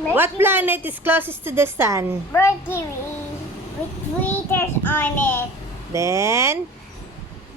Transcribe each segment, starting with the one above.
What planet is closest to the sun? Mercury with craters on it. Then,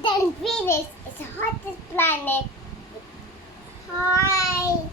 Venus is the hottest planet with high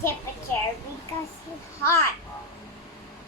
temperature because it's hot.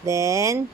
then,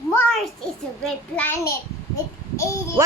Mars is a red planet with aliens.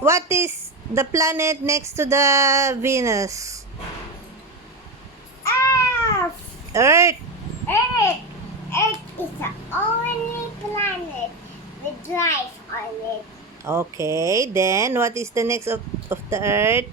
what is the planet next to the Venus? Earth. Earth. Earth. Earth is the only planet with life on it. Okay, then what is the next of the Earth?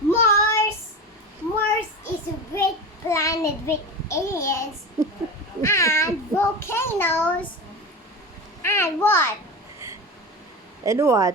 Mars. Mars is a red planet with aliens and volcanoes. And what? And what?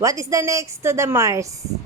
What is the next to the Mars?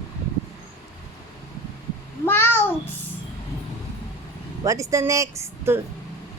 Mounts. What is the next to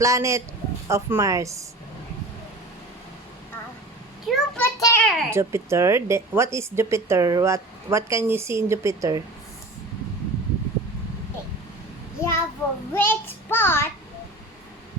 planet of Mars? Jupiter. Jupiter. What is Jupiter? What can you see in Jupiter? You have a red spot.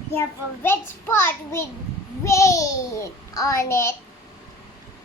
You have a red spot with rain on it.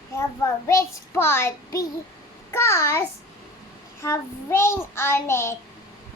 You have a red spot because have rain on it.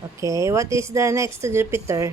Okay, what is the next to Jupiter?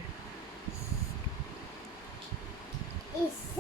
It's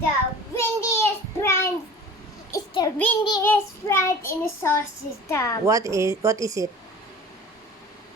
the windiest planet. It's the windiest planet in the solar system. What is it?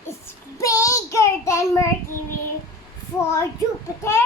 It's bigger than Mercury. For Jupiter,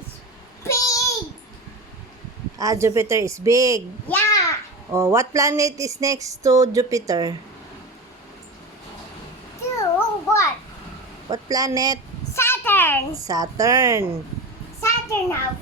it's big. Jupiter is big. Yeah. Oh, what planet is next to Jupiter? What? What planet? Saturn. Saturn. Saturn have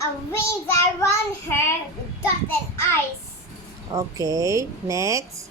rings around her with dust and ice. Okay, next.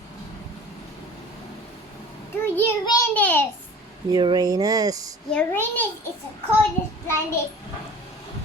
To Uranus. Uranus. Uranus is the coldest planet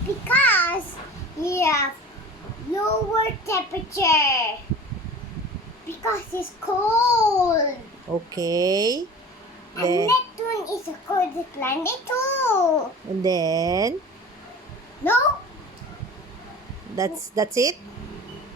because you have lower temperature. Because it's cold. Okay. And Then, Neptune is the coldest planet too. and then No? that's it.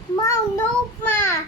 Mom, no, Ma.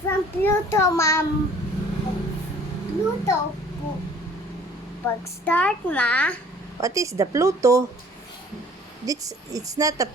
From Pluto, Mom. Pluto. Pag-start, Ma. What is the Pluto? It's not a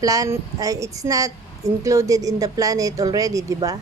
it's not included in the planet already, di ba?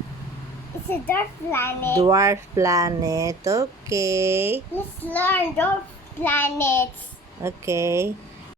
It's a dwarf planet. Dwarf planet. Okay. Let's learn dwarf planets. Okay.